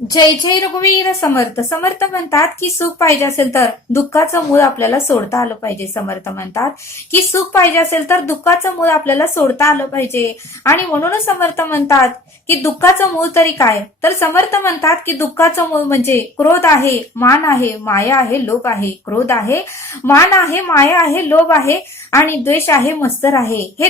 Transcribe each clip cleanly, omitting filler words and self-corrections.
जय जय रघुवीर समर्थ. समर्थ म्हणतात की सुख पाहिजे असेल तर दुःखाचं मूळ आपल्याला सोडता आलं पाहिजे. समर्थ म्हणतात की सुख पाहिजे असेल तर दुःखाचं मूळ आपल्याला सोडता आलं पाहिजे. आणि म्हणूनच समर्थ म्हणतात की दुःखाचं मूळ तरी काय, तर समर्थ म्हणतात की दुःखाचं मूळ म्हणजे क्रोध आहे, मान आहे, माया आहे, लोभ आहे. क्रोध आहे, मान आहे, माया आहे, लोभ आहे आणि द्वेष आहे, मत्सर आहे. हे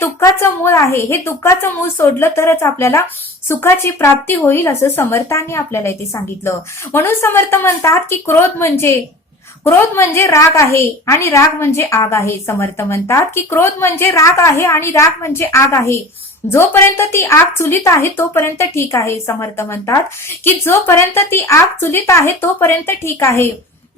दुःखाचं मूळ आहे. हे दुःखाचं मूळ सोडलं तरच आपल्याला सुखाची प्राप्ती होईल असं समर्थांनी आपल्याला इथे सांगितलं. म्हणून समर्थ म्हणतात की क्रोध म्हणजे राग आहे आणि राग म्हणजे आग आहे. समर्थ म्हणतात की क्रोध म्हणजे राग आहे आणि राग म्हणजे आग आहे. जोपर्यंत ती आग चुलीत आहे तोपर्यंत ठीक आहे. समर्थ म्हणतात की जोपर्यंत ती आग चुलीत आहे तोपर्यंत ठीक आहे.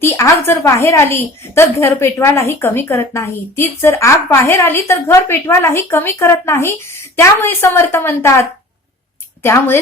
ती आग जर बाहेर आली तर घर पेटवायलाही कमी करत नाही. तीच जर आग बाहेर आली तर घर पेटवायलाही कमी करत नाही. त्यामुळे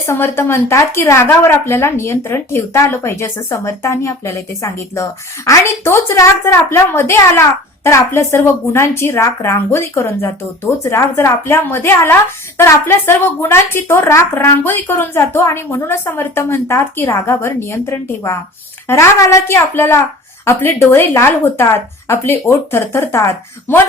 समर्थ म्हणतात की रागावर आपल्याला नियंत्रण ठेवता आलं पाहिजे असं समर्थांनी आपल्याला इथे सांगितलं. आणि तोच राग जर आपल्यामध्ये आला तर आपल्या सर्व गुणांची राख रांगोळी करून जातो. तोच राग जर आपल्यामध्ये आला तर आपल्या सर्व गुणांची तो राख रांगोळी करून जातो. आणि म्हणूनच समर्थ म्हणतात की रागावर नियंत्रण ठेवा. राग आला की आपल्याला आपले डोळे लाल होतात, आपले ओठ थरथरतात, मन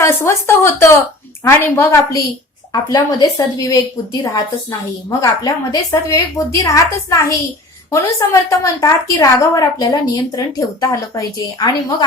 अस्वस्थ होतं आणि मग आपल्यामध्ये सद्विवेक बुद्धी राहतच नाही. म्हणून समर्थ म्हणतात की रागावर आपल्याला नियंत्रण ठेवता आलं पाहिजे. आणि मग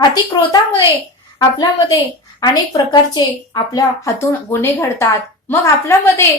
अति क्रोधामुळे आपल्यामध्ये अनेक प्रकारचे आपल्या हातून गुन्हे घडतात. मग आपल्यामध्ये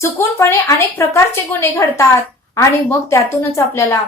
चुकूनपणे अनेक प्रकारचे गुन्हे घडतात आणि मग त्यातूनच आपल्याला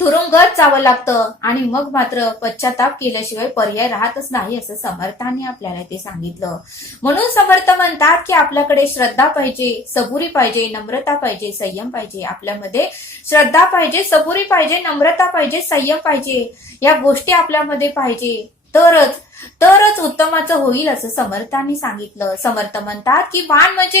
तुरुंगात जावं लागतं. आणि मग मात्र पश्चाताप केल्याशिवाय पर्याय राहतच नाही असं समर्थांनी आपल्याला ते सांगितलं. म्हणून समर्थ म्हणतात की आपल्याकडे श्रद्धा पाहिजे, सबुरी पाहिजे, नम्रता पाहिजे, संयम पाहिजे. आपल्यामध्ये श्रद्धा पाहिजे, सबुरी पाहिजे, नम्रता पाहिजे, संयम पाहिजे. या गोष्टी आपल्यामध्ये पाहिजे तरच उत्तमाचं होईल असं समर्थांनी सांगितलं. समर्थ म्हणतात की मान म्हणजे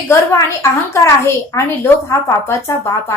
गर्व आणि अहंकार आहे आणि लोभ हा पापाचा बाप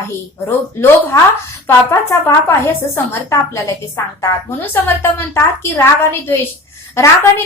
आहे असं समर्थ आपल्याला ते सांगतात. म्हणून समर्थ म्हणतात की राग आणि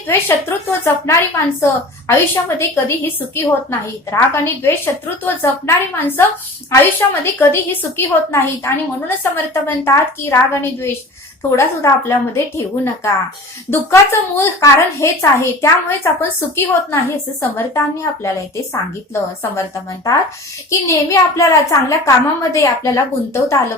द्वेष शत्रुत्व जपणारी माणसं आयुष्यामध्ये कधीही सुखी होत नाहीत. राग आणि द्वेष शत्रुत्व जपणारी माणसं आयुष्यामध्ये कधीही सुखी होत नाहीत. आणि म्हणूनच समर्थ म्हणतात की राग आणि द्वेष थोडा सुद्धा आपल्यामध्ये ठेवू नका. दुःखाचं मूळ कारण हेच आहे, त्यामुळेच आपण सुखी होत नाही असं समर्थांनी आपल्याला इथे सांगितलं. समर्थ म्हणतात की नेहमी आपल्याला चांगल्या कामामध्ये आपल्याला गुंतवता आलं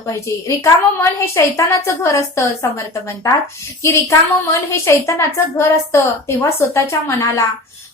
पाहिजे. रिकामं मन हे शैतानाचं घर असतं. समर्थ म्हणतात की रिकामं मन हे शैतानाचं घर असतं. तेव्हा स्वतःच्या मनाला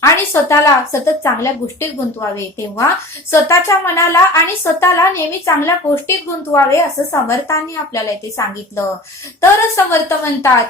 आणि स्वतःला सतत चांगल्या गोष्टीत गुंतवावे. तेव्हा स्वतःच्या मनाला आणि स्वतःला नेहमी चांगल्या गोष्टीत गुंतवावे असं समर्थांनी आपल्याला इथे सांगितलं. तरच समर्थ म्हणतात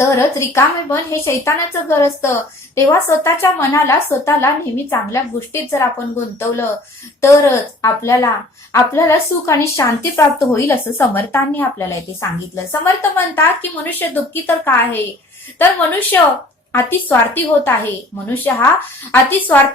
तरच रिकामे मन हे शैतानाचं घर असतं. तेव्हा स्वतःच्या मनाला स्वतःला नेहमी चांगल्या गोष्टीत जर आपण गुंतवलं तरच आपल्याला सुख आणि शांती प्राप्त होईल असं समर्थांनी आपल्याला इथे सांगितलं. समर्थ म्हणतात की मनुष्य दुःखी तर काय आहे, तर मनुष्य अति स्वार्थी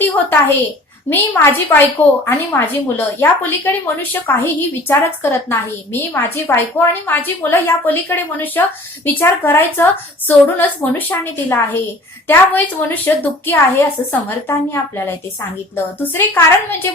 होत आहे. मी, माझी बायको आणि माझी मुलं या पलीकडे मनुष्य काहीही विचारच करत नाही. मी, माझी बायको आणि माझी मुलं या पलीकडे मनुष्य विचार करायचं सोडूनच मनुष्याने दिला आहे. त्यामुळेच मनुष्य दुःखी आहे असं समर्थांनी आपल्याला इथे सांगितलं. दुसरे कारण म्हणजे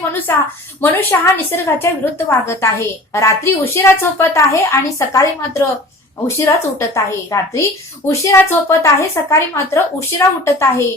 मनुष्य हा निसर्गाच्या विरुद्ध वागत आहे. रात्री उशिरा झोपत आहे आणि सकाळी मात्र उशिराच उठत आहे. रात्री उशिरा झोपत आहे, सकाळी मात्र उशिरा उठत आहे.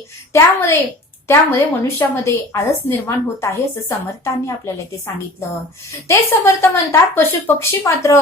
त्यामुळे मनुष्यामध्ये आळस निर्माण होत आहे असं समर्थांनी आपल्याला ते सांगितलं. ते समर्थ म्हणतात पशु पक्षी मात्र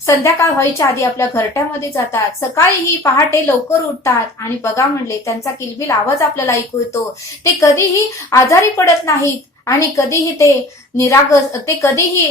संध्याकाळ व्हायच्या आधी आपल्या घरट्यामध्ये जातात. सकाळीही पहाटे लवकर उठतात आणि बघा म्हणले त्यांचा किलबिल आवाज आपल्याला ऐकू येतो. ते कधीही आजारी पडत नाहीत आणि कधीही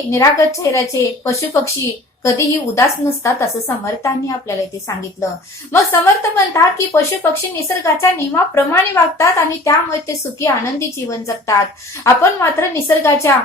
निरागस चेहऱ्याचे पशु पक्षी कधीही उदास नसतात असं समर्थांनी आपल्याला इथे सांगितलं. मग समर्थ म्हणतात की पशु पक्षी निसर्गाच्या नियमाप्रमाणे वागतात आणि त्यामुळे ते सुखी आनंदी जीवन जगतात. आपण मात्र निसर्गाच्या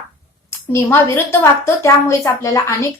नियमाविरुद्ध वागतो, त्यामुळेच आपल्याला अनेक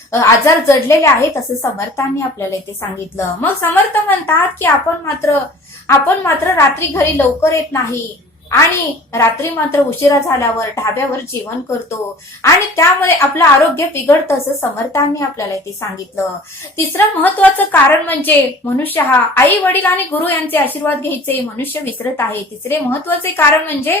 आजार जडलेले आहेत असं समर्थांनी आपल्याला इथे सांगितलं. मग समर्थ म्हणतात की आपण मात्र रात्री घरी लवकर येत नाही आणि रात्री मात्र उशिरा झाल्यावर ढाब्यावर जेवण करतो आणि त्यामुळे आपलं आरोग्य बिघडतं असं समर्थांनी आपल्याला इथे सांगितलं. तिसरं महत्वाचं कारण म्हणजे मनुष्य हा आई वडील आणि गुरु यांचे आशीर्वाद घ्यायचे मनुष्य विसरत आहे. तिसरे महत्वाचे कारण म्हणजे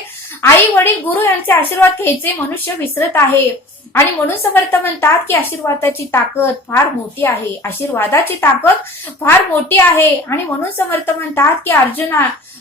आई वडील गुरु यांचे आशीर्वाद घ्यायचे मनुष्य विसरत आहे. आणि म्हणून समर्थ म्हणतात की आशीर्वादाची ताकद फार मोठी आहे. आशीर्वादाची ताकद फार मोठी आहे. आणि म्हणून समर्थ म्हणतात की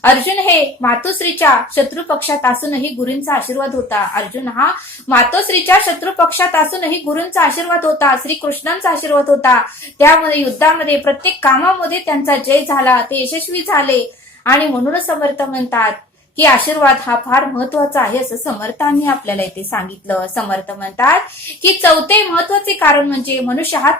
अर्जुन हे मातोश्रीच्या शत्रू पक्षात असूनही गुरूंचा आशीर्वाद होता. अर्जुन हा मातोश्रीच्या शत्रू पक्षात असूनही गुरूंचा आशीर्वाद होता. श्रीकृष्णांचा आशीर्वाद होता. त्यामध्ये युद्धामध्ये प्रत्येक कामामध्ये त्यांचा जय झाला, ते यशस्वी झाले. आणि म्हणूनच समर्थ म्हणतात की आशीर्वाद हा फार महत्वाचा आहे असं समर्थांनी आपल्याला इथे सांगितलं. समर्थ म्हणतात की चौथे महत्वाचे कारण म्हणजे मनुष्य हा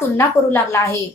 तुलना करू लागला आहे.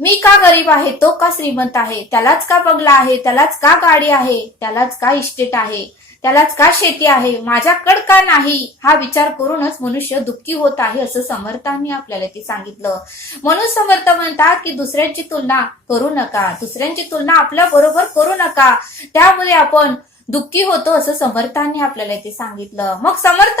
मी का गरीब आहे, तो का श्रीमंत आहे, त्यालाच का बंगला आहे, त्यालाच का गाडी आहे, त्यालाच का इस्टेट आहे, त्यालाच का शेती आहे, माझ्याकडे का नाही, हा विचार करूनच मनुष्य दुःखी होत आहे असं समर्थांनी आपल्याला ते सांगितलं. म्हणून समर्थ म्हणतात की दुसऱ्यांची तुलना करू नका, दुसऱ्यांची तुलना आपल्या बरोबर करू नका, त्यामुळे आपण दुःखी होतो असं समर्थांनी आपल्याला ते सांगितलं. मग समर्थ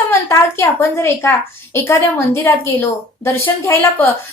म्हणतात की आपण जर एखाद्या मंदिरात गेलो, दर्शन घ्यायला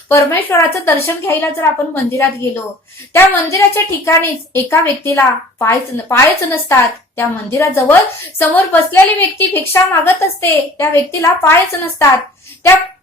परमेश्वराचं दर्शन घ्यायला जर आपण मंदिरात गेलो, त्या मंदिराच्या ठिकाणीच एका व्यक्तीला पायच नसतात. त्या मंदिराजवळ समोर बसलेली व्यक्ती भिक्षा मागत असते, त्या व्यक्तीला पायच नसतात.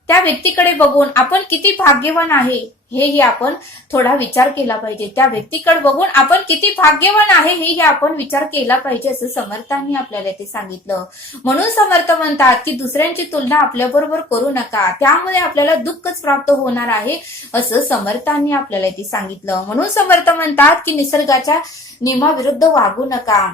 त्या व्यक्तीकडे बघून आपण किती भाग्यवान आहे हेही आपण थोडा विचार केला पाहिजे. त्या व्यक्तीकडे बघून आपण किती भाग्यवान आहे हेही आपण विचार केला पाहिजे असं समर्थांनी आपल्याला ते सांगितलं. म्हणून समर्थ म्हणतात की दुसऱ्यांची तुलना आपल्या बरोबर करू नका, त्यामुळे आपल्याला दुःखच प्राप्त होणार आहे असं समर्थांनी आपल्याला ते सांगितलं. म्हणून समर्थ म्हणतात की निसर्गाच्या नियमाविरुद्ध वागू नका.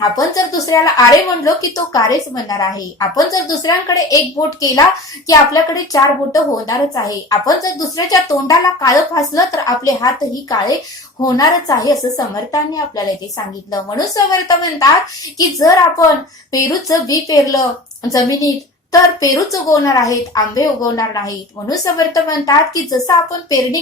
आपण जर दुसऱ्याला आरे म्हणलो की तो कारेच म्हणणार आहे. आपण जर दुसऱ्यांकडे एक बोट केला की आपल्याकडे 4 बोट होणारच आहे. आपण जर दुसऱ्याच्या तोंडाला काळं फासलं तर आपले हातही काळे होणारच आहे असं समर्थांनी आपल्याला ते सांगितलं. म्हणून समर्थ म्हणतात की जर आपण पेरूचं बी पेरलं जमिनीत तर पेरूच उगवणार आहेत, आंबे उगवणार नाहीत. म्हणून समर्थ म्हणतात की जसं आपण पेरणी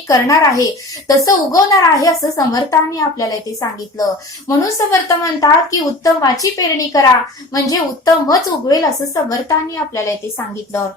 करणार आहे तसं उगवणार आहे असं समर्थांनी आपल्याला ते सांगितलं. म्हणून समर्थ म्हणतात की उत्तमाची पेरणी करा म्हणजे उत्तमच उगवेल असं समर्थांनी आपल्याला ते सांगितलं.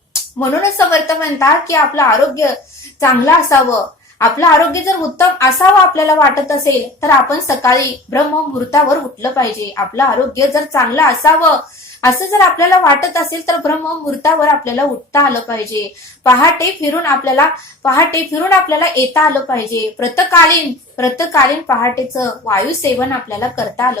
म्हणूनच समर्थ म्हणतात की आपलं आरोग्य चांगलं असावं, आपलं आरोग्य जर उत्तम असावं आपल्याला वाटत असेल तर आपण सकाळी ब्रह्ममुहूर्तावर उठलं पाहिजे. आपलं आरोग्य जर चांगलं असावं असं जर आपल्याला वाटत असेल तर ब्रह्ममुहूर्तावर आपल्याला उठता आलं पाहिजे. पहाटे फिरून आपल्याला येता आलं पाहिजे. प्रतकालीन पहाटेचं वायुसेवन आपल्याला करता आलं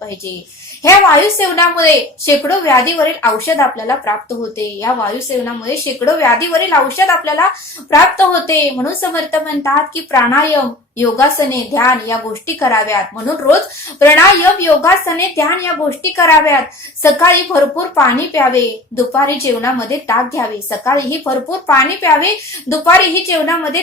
पाहिजे. ह्या वायुसेवनामुळे शेकडो व्याधीवरील औषध आपल्याला प्राप्त होते. या वायुसेवनामुळे शेकडो व्याधीवरील औषध आपल्याला प्राप्त होते. म्हणून समर्थ म्हणतात की प्राणायाम, योगासने, ध्यान या गोष्टी कराव्यात. म्हणून रोज प्राणायाम, योगासने, ध्यान या गोष्टी कराव्यात. सकाळी भरपूर पाणी प्यावे, दुपारी जेवणामध्ये ताक घ्यावे. सकाळीही भरपूर पाणी प्यावे, दुपारीही जेवणामध्ये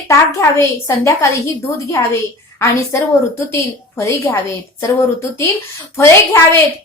ताक घ्यावे, संध्याकाळीही दूध घ्यावे आणि सर्व ऋतूतील फळे घ्यावेत.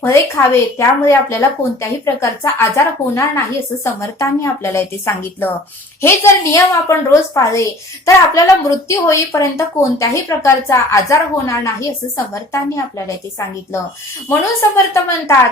फळे खावेत. त्यामुळे आपल्याला कोणत्याही प्रकारचा आजार होणार नाही असं समर्थांनी आपल्याला इथे सांगितलं. हे जर नियम आपण रोज पाळले तर आपल्याला मृत्यू होईपर्यंत कोणत्याही प्रकारचा आजार होणार नाही असं समर्थांनी आपल्याला इथे सांगितलं. म्हणून समर्थ म्हणतात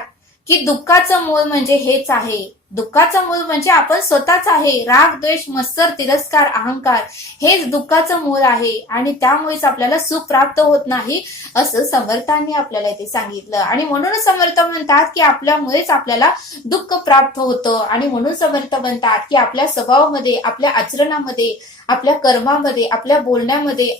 की दुःखाचं मूळ म्हणजे हेच आहे. दुःखाचं मूळ म्हणजे आपण स्वतःच आहे. राग, द्वेष, मत्सर, तिरस्कार, अहंकार हेच दुःखाचं मूळ आहे आणि त्यामुळेच आपल्याला सुख प्राप्त होत नाही असं समर्थांनी आपल्याला इथे सांगितलं. आणि म्हणूनच समर्थ म्हणतात की आपल्यामुळेच आपल्याला दुःख प्राप्त होतं. आणि म्हणून समर्थ म्हणतात की आपल्या स्वभावामध्ये, आपल्या आचरणामध्ये, आपल्या कर्मामध्ये, आपल्या बोलण्यामध्ये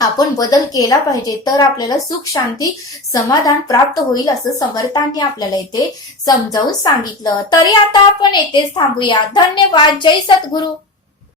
आपण बदल केला पाहिजे तर आपल्याला सुख, शांती, समाधान प्राप्त होईल असं समर्थांनी आपल्याला इथे समजावून सांगितलं. तरी आता आपण येथेच थांबूया. धन्यवाद. जय सद्गुरू.